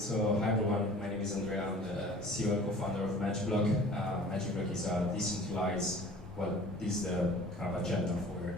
So hi everyone, my name is Andrea. I'm the CEO and co-founder of MagicBlock. MagicBlock is a decentralized, well, this is the kind of agenda for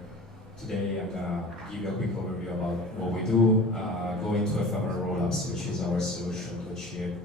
today. I'm gonna give you a quick overview about what we do, go into ephemeral rollups, which is our solution to achieve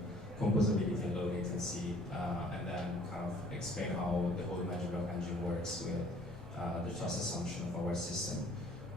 composability and low latency, and then kind of explain how the whole MagicBlock engine works with the trust assumption of our system.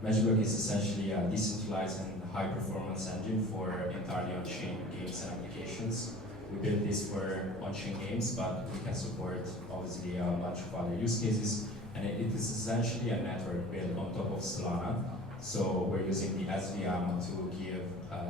MagicBlock is essentially a decentralized and high-performance engine for entirely on-chain games and applications. We built this for on-chain games, but we can support obviously a bunch of other use cases. And it is essentially a network built on top of Solana. So we're using the SVM to give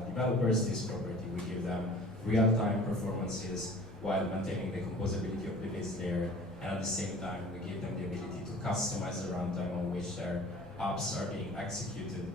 developers this property. We give them real-time performances while maintaining the composability of the base layer. And at the same time, we give them the ability to customize the runtime on which their apps are being executed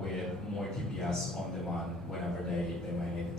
with more TPS on demand whenever they might need it.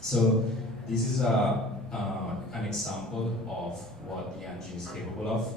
So this is an example of what the engine is capable of.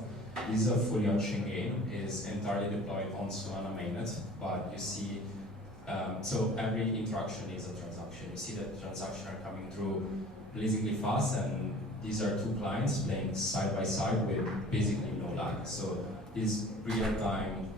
This is a fully on-chain game, is entirely deployed on Solana mainnet, but you see, so every interaction is a transaction. You see that transactions are coming through blazingly fast, and these are two clients playing side by side with basically no lag. So this real-time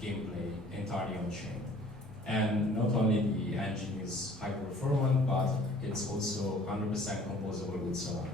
gameplay entirely on-chain. And not only the engine is hyper-performant, but it's also 100% composable with Solana.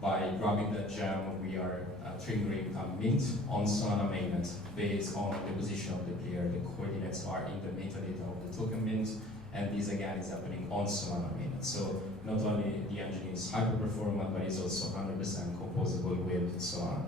By grabbing that gem, we are triggering a mint on Solana mainnet based on the position of the player. The coordinates are in the metadata of the token mint, and this again is happening on Solana mainnet. So not only the engine is hyper-performant, but it's also 100% composable with Solana.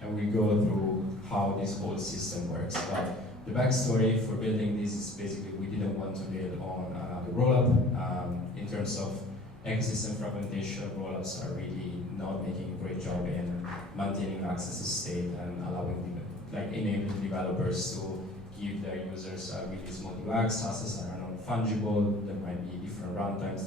And we go through how this whole system works. But the backstory for building this is basically we didn't want to build on another rollup. In terms of ecosystem fragmentation, rollups are really not making a great job in maintaining access to state and allowing, like, enabling developers to give their users really small UX assets that are not fungible. There might be different runtimes,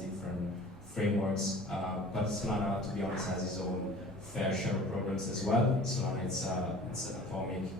different frameworks, but Solana, to be honest, has its own fair share of problems as well. Solana, it's an atomic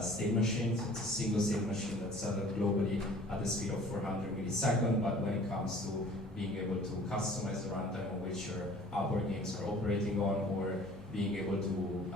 state machine. It's a single state machine that's globally at the speed of 400 milliseconds, but when it comes to being able to customize the runtime on which your app or games are operating on, or being able to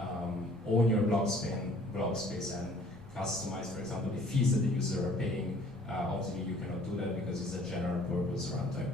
own your block space and customize, for example, the fees that the user are paying, obviously you cannot do that because it's a general purpose runtime.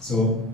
So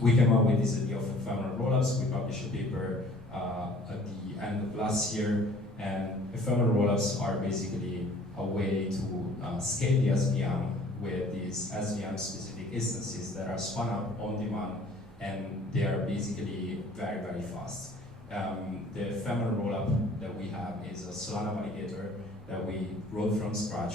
we came up with this idea of ephemeral rollups. We published a paper at the end of last year, and ephemeral rollups are basically a way to scale the SVM with these SVM-specific instances that are spun up on demand, and they are basically very, very fast. The ephemeral rollup that we have is a Solana validator that we wrote from scratch.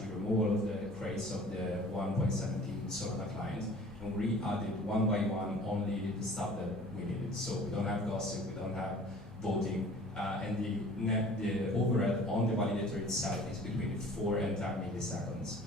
We remove all of the crates of the 1.17 Solana client, and we added one by one only the stuff that we needed. So we don't have gossip, we don't have voting, and the overhead on the validator itself is between 4 and 10 milliseconds,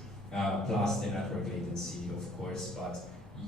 plus the network latency, of course, but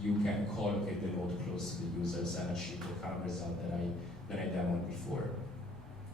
you can collocate the node close to the users and achieve the kind of result that I demoed before.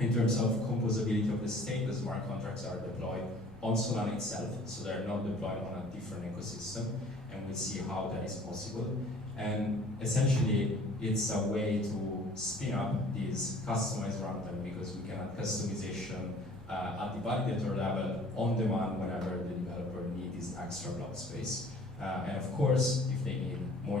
In terms of composability of the state, the smart contracts are deployed on Solana itself, so they're not deployed on a different ecosystem, and we'll see how that is possible. And essentially, it's a way to spin up this customized runtime because we can add customization at the validator level on demand whenever the developer needs extra block space. And of course, if they need more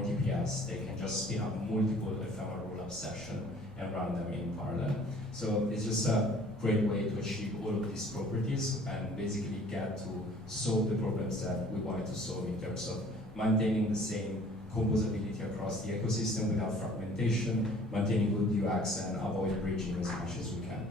TPS, they can just spin up multiple ephemeral rollup sessions and run them in parallel. So it's just a great way to achieve all of these properties and basically get to solve the problems that we wanted to solve in terms of maintaining the same composability across the ecosystem without fragmentation, maintaining good UX, and avoid bridging as much as we can.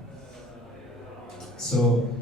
So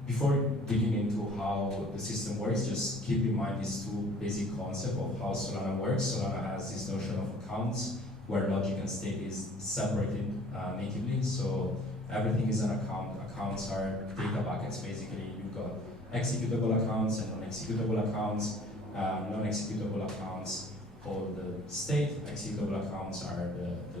before digging into how the system works, just keep in mind these two basic concepts of how Solana works. Solana has this notion of accounts, where logic and state is separated natively. So everything is an account. Accounts are data buckets, basically. You've got executable accounts and non-executable accounts. Non-executable accounts hold the state, executable accounts are the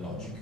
logic.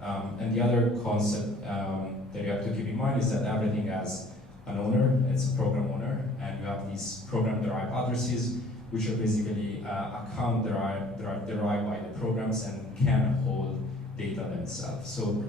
And the other concept that you have to keep in mind is that everything has an owner, it's a program owner, and you have these program derived addresses which are basically accounts that are derived by the programs and can hold data themselves. So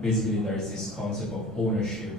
basically there is this concept of ownership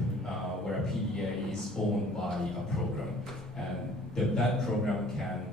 where a PDA is owned by a program, and that program can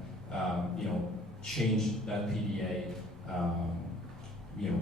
change that PDA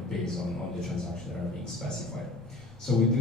based on the transactions that are being specified. So with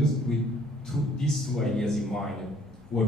these two ideas in mind, what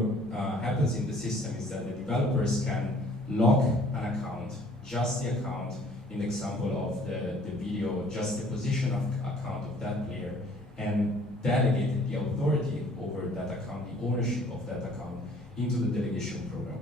happens in the system is that the developers can lock an account, just the account, in the example of the video, just the position of account of that player, and delegate the authority over that account, the ownership of that account, into the delegation program.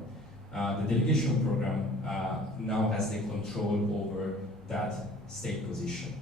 The delegation program now has the control over that state position.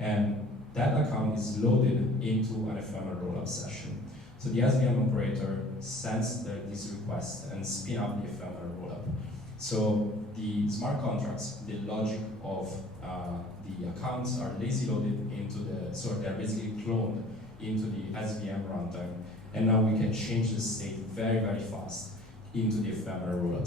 And that account is loaded into an ephemeral rollup session. So the SVM operator sends this request and spin up the ephemeral rollup. So the smart contracts, the logic of the accounts are lazy loaded into they're basically cloned into the SVM runtime. And now we can change the state very, very fast into the ephemeral rollup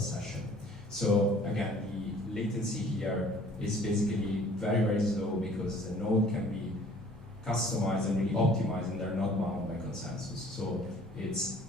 session. So again, the latency here is basically very, very slow because the node can be customized and really optimized, and they're not bound by consensus. So it's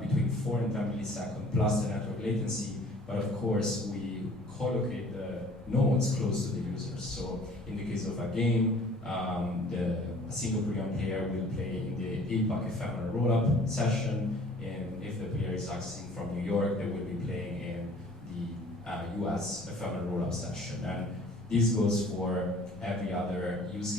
between 4 and 10 milliseconds plus the network latency, but of course we collocate the nodes close to the users. So in the case of a game, a single program player will play in the APAC ephemeral rollup session, and if the player is accessing from New York, they will be playing in the US ephemeral rollup session. And this goes for every other use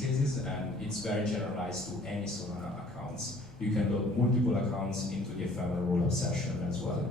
cases, and it's very generalized to any Solana accounts. You can load multiple accounts into the ephemeral rollup session as well.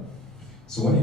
So when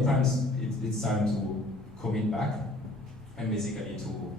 it's time to commit back, and basically to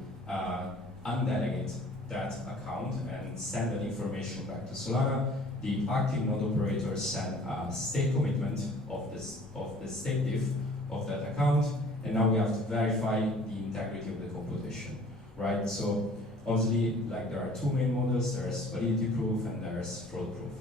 undelegate that account and send that information back to Solana, the active node operator send a state commitment of the state diff of that account, and now we have to verify the integrity of the computation, right? So obviously, like, there are two main models. There's validity proof and there's fraud proof.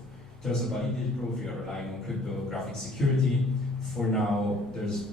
In terms of validity proof, we are relying on cryptographic security. For now, this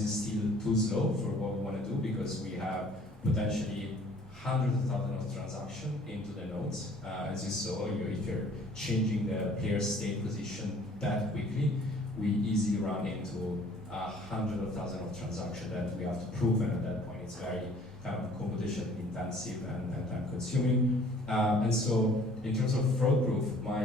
is still too slow for what we want to do, because we have potentially hundreds of thousands of transactions into the nodes. As you saw, if you're changing the player's state position that quickly, we easily run into hundreds of thousands of transactions that we have to prove, and at that point it's very kind of computation intensive and time consuming. And so in terms of fraud proof, my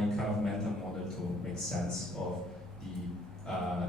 kind of mental model to make sense of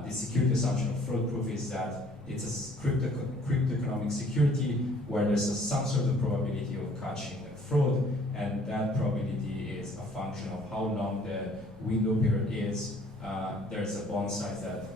the security assumption of fraud proof is that it's a cryptoeconomic security where there's some sort of probability of catching fraud, and that probability is a function of how long the window period is. There's a bond size that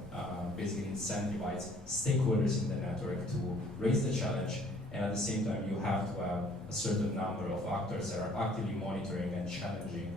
basically incentivizes stakeholders in the network to raise the challenge, and at the same time you have to have a certain number of actors that are actively monitoring and challenging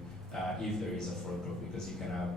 if there is a fraud proof, because you can have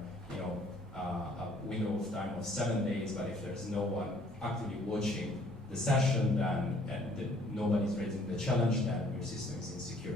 a window of time of 7 days, but if there's no one actively watching the session and nobody's raising the challenge, then your system is insecure.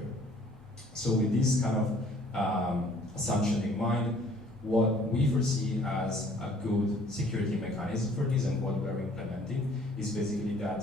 So with this kind of assumption in mind, what we foresee as a good security mechanism for this and what we're implementing is basically that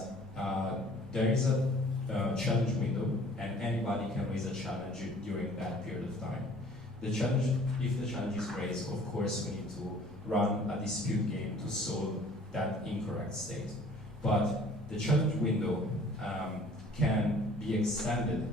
there is a challenge window, and anybody can raise a challenge during that period of time. The challenge, if the challenge is raised, of course we need to run a dispute game to solve that incorrect state. But the challenge window can be extended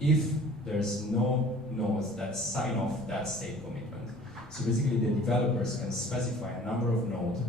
if there's no nodes that sign off that state commitment. So basically the developers can specify a number of nodes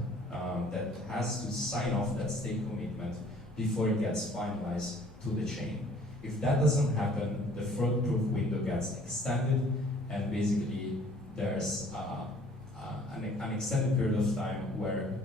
that has to sign off that state commitment before it gets finalized to the chain. If that doesn't happen, the fraud-proof window gets extended, and basically there's an extended period of time where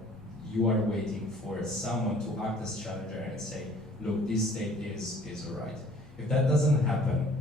you are waiting for someone to act as challenger and say, look, this state is alright. If that doesn't happen,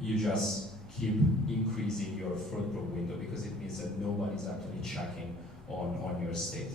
you just keep increasing your fraud-proof window, because it means that nobody's actually checking on your state.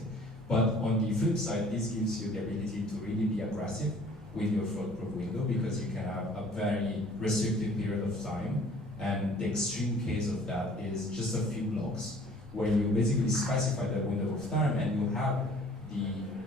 But on the flip side, this gives you the ability to really be aggressive with your fraud-proof window, because you can have a very restricted period of time. And the extreme case of that is just a few blocks, where you basically specify the window of time and you have the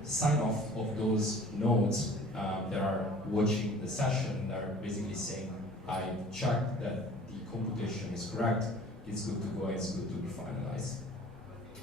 sign off of those nodes that are watching the session, that are basically saying, I checked that the computation is correct, it's good to go, it's good to be finalized.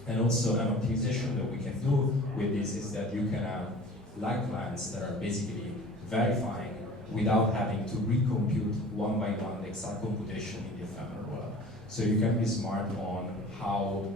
And also an optimization that we can do with this is that you can have light clients that are basically verifying without having to recompute one by one the exact computation in the ephemeral rollup. So you can be smart on how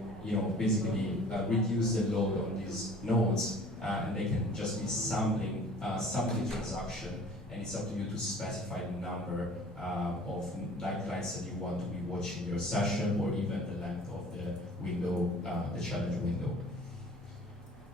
basically reduce the load on these nodes, and they can just be sampling the transaction, and it's up to you to specify the number of light clients that you want to be watching your session, or even the length of the window, the challenge window.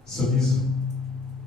So this is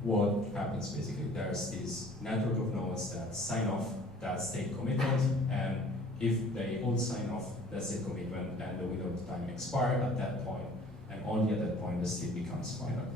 what happens basically. There's this network of nodes that sign off that state commitment, and if they all sign off that state commitment and the window of time expires at that point, and only at that point the state becomes final.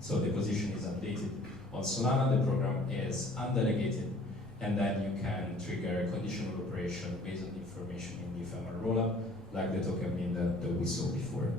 So the position is updated on Solana, the program is undelegated, and then you can trigger a conditional operation based on the information in the ephemeral rollup, like the token mean that we saw before.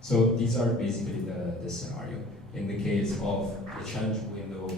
So these are basically the scenario. In the case of the challenge window,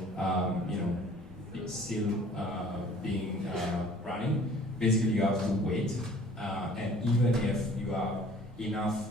it's still being running, basically you have to wait, and even if you have enough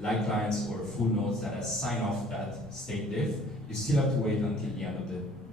light clients or full nodes that has signed off that state diff, you still have to wait until the end of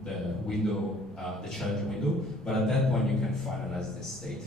the window, the challenge window, but at that point you can finalize this state.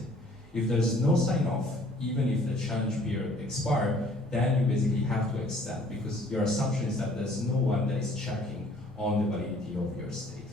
If there's no sign off, even if the challenge period expires, then you basically have to extend, because your assumption is that there's no one that is checking on the validity of your state.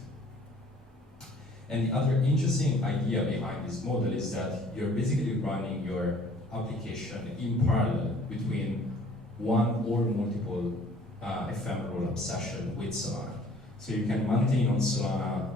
And the other interesting idea behind this model is that you're basically running your application in parallel between one or multiple ephemeral obsession with Solana. So you can maintain on Solana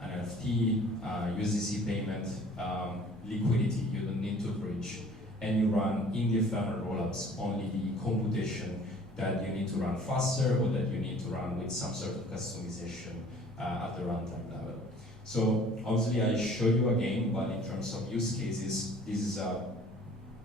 an NFT, USDC payment, liquidity you don't need to bridge, and you run in the ephemeral rollups only the computation that you need to run faster or that you need to run with some sort of customization at the runtime level. So obviously I showed you a game, but in terms of use cases, this is a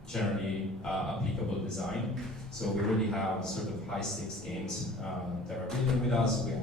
generally applicable design. So we already have sort of high stakes games that are building with us. We have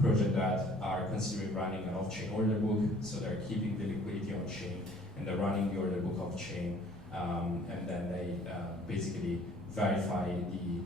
projects that are considering running an off-chain order book, so they're keeping the liquidity on-chain and they're running the order book off-chain, and then they basically verify the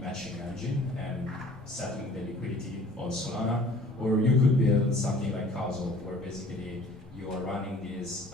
matching engine and settling the liquidity on Solana. Or you could build something like Causal, where basically you are running these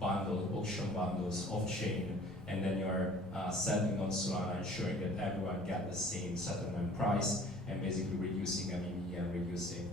auction bundles off-chain, and then you're settling on Solana, ensuring that everyone get the same settlement price, and basically reducing MEV and reducing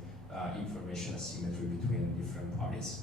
information asymmetry between different parties.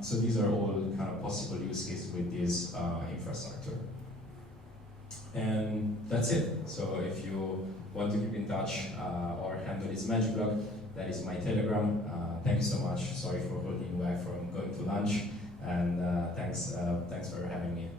So these are all kind of possible use cases with this infrastructure. And that's it. So if you want to keep in touch, our handle is MagicBlock. That is my Telegram. Thank you so much. Sorry for holding you back from going to lunch, and thanks for having me.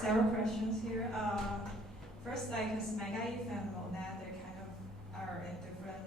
Several questions here. First, because MegaETH and Monet, they kind of are in different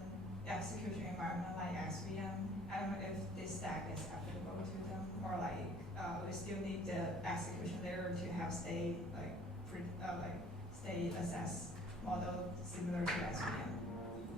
execution environment, like SVM. I don't know if this stack is applicable to them, or we still need the execution layer to have state state assess model similar to SVM.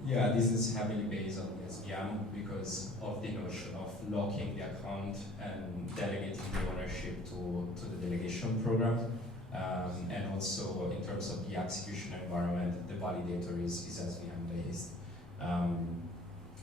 Yeah, this is heavily based on SVM because of the notion of locking the account and delegating the ownership to the delegation program. And also in terms of the execution environment, the validator is SVM based.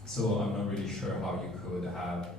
So I'm not really sure how you could have,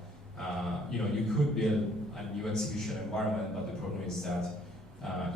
you could build a new execution environment, but the problem is that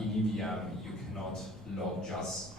in EVM you cannot log just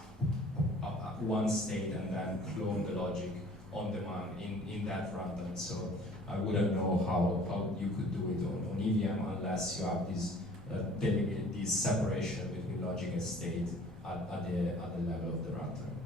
one state and then clone the logic on demand in that runtime. So I wouldn't know how you could do it on EVM unless you have this this separation between logic and state at the level of the runtime.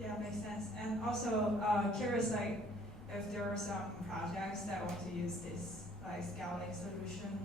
Yeah, makes sense. And also curious, if there are some projects that want to use this scaling solution,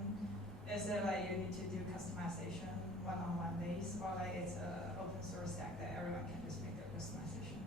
is it you need to do customization one-on-one base, or it's an open source stack that everyone can just make their customization?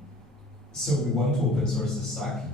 So we want to open source the stack.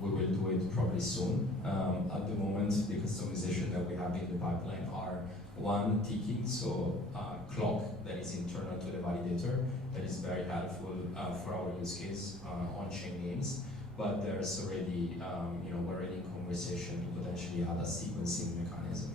we will do it probably soon. At the moment, the customization that we have in the pipeline are one, ticking, so clock that is internal to the validator, that is very helpful for our use case on-chain games. But there's already, we're already in conversation to potentially add a sequencing mechanism,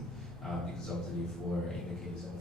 because obviously in the case of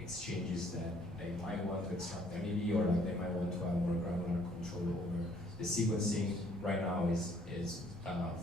exchanges that they might want to extract MEV, or like they might want to have more granular control over the sequencing. Right now is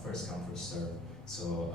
first come first serve. So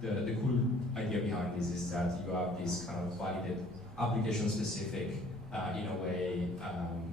the cool idea behind this is that you have these kind of validated application specific in a way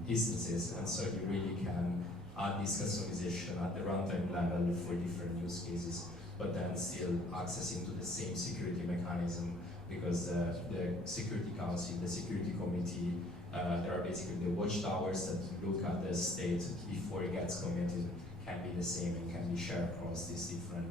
instances, and so you really can add this customization at the runtime level for different use cases, but then still accessing to the same security mechanism, because the security council, the security committee, there are basically the watchtowers that look at the state before it gets committed, can be the same and can be shared across these different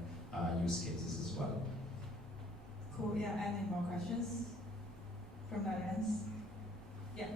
use cases as well. Cool, yeah, any more questions from the audience? Yeah.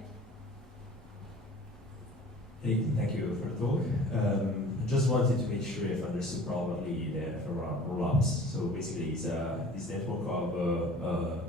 Hey, thank you for the talk. I just wanted to make sure I've understood properly the rollups. So basically, it's this network of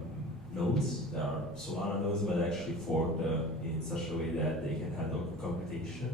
nodes that are Solana nodes, but actually forked in such a way that they can handle computation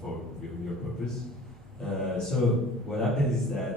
for your purpose. So what happens is that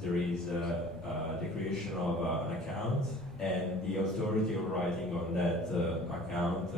there is the creation of an account, and the authority of writing on that account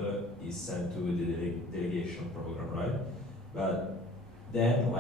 is sent to the delegation program, right? But then,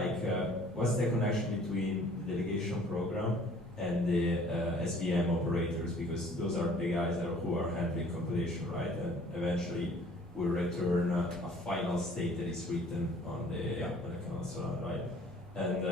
what's the connection between the delegation program and the SVM operators? Because those are the guys who are handling computation, right? And eventually will return a final state that is written on the console, right? And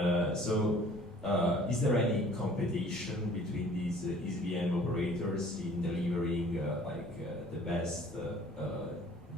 is there any competition between these SVM operators in delivering the best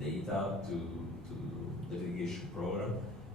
data to the delegation program?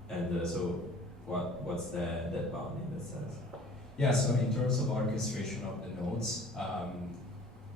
And so what's that bound in that sense? Yeah, so in terms of orchestration of the nodes,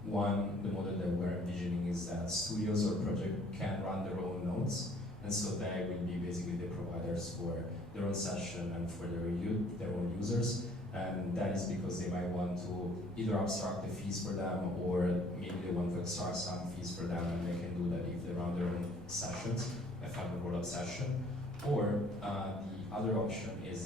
the model that we're envisioning is that studios or project can run their own nodes, and so they will be basically the providers for their own session and for their own users. And that is because they might want to either abstract the fees for them, or maybe they want to extract some fees for them, and they can do that if they run their own sessions, a final rollup session. Or the other option is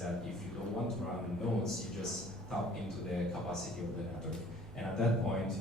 that if you don't want to run nodes, you just tap into the capacity of the network. And at that point,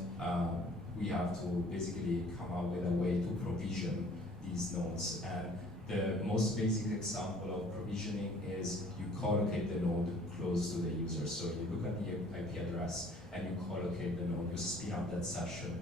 we have to basically come up with a way to provision these nodes. And the most basic example of provisioning is you collocate the node close to the user. So you look at the IP address and you collocate the node, you spin up that session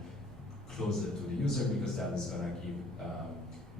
closer to the user, because that is gonna give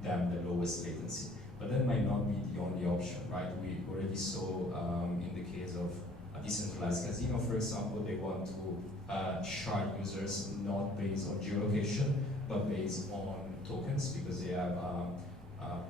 them the lowest latency. But that might not be the only option, right? We already saw in the case of a decentralized casino, for example, they want to shard users not based on geolocation, but based on tokens, because they have a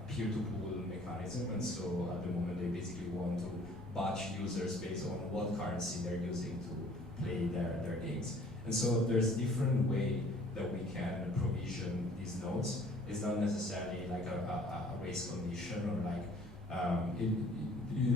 peer-to-pool mechanism, and so at the moment they basically want to batch users based on what currency they're using to play their games. And so there's different way that we can provision these nodes. It's not necessarily like a race condition, or it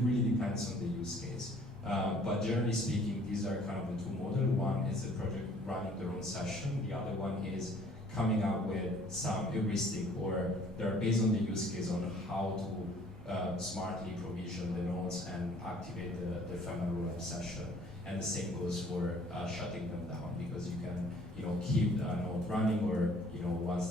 really depends on the use case. But generally speaking, these are kind of the two models. One is the project running their own session. The other one is coming up with some heuristic, or they're based on the use case on how to smartly provision the nodes and activate the ephemeral rollup session. And the same goes for shutting them down, because you can keep a node running, or once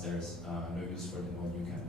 there's no use for the node, you can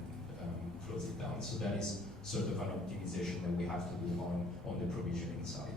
close it down. So that is sort of an optimization that we have to do on the provisioning side.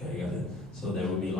Okay, got it. So there will be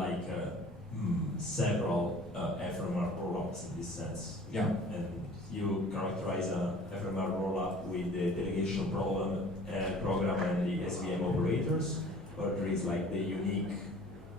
several ephemeral rollups in this sense. Yeah. And you characterize an ephemeral rollup with the delegation program and the SVM operators, or there is the unique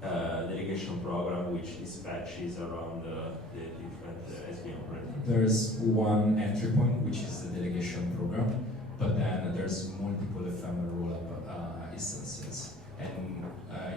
delegation program which dispatches around the different SVM operators? There's one entry point, which is the delegation program, but then there's multiple ephemeral rollup instances. And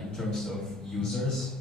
in terms of users,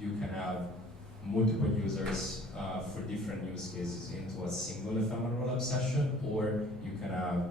you can have multiple users for different use cases into a single ephemeral rollup session, or you can have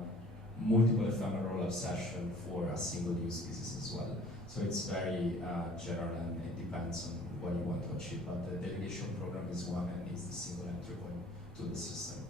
multiple ephemeral rollup session for a single use cases as well. So it's very general and it depends on what you want to achieve. But the delegation program is one and is the single entry point to the system.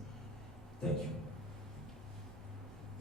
Thank you.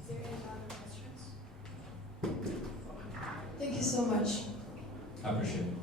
Is there any other questions? Thank you so much. I appreciate it.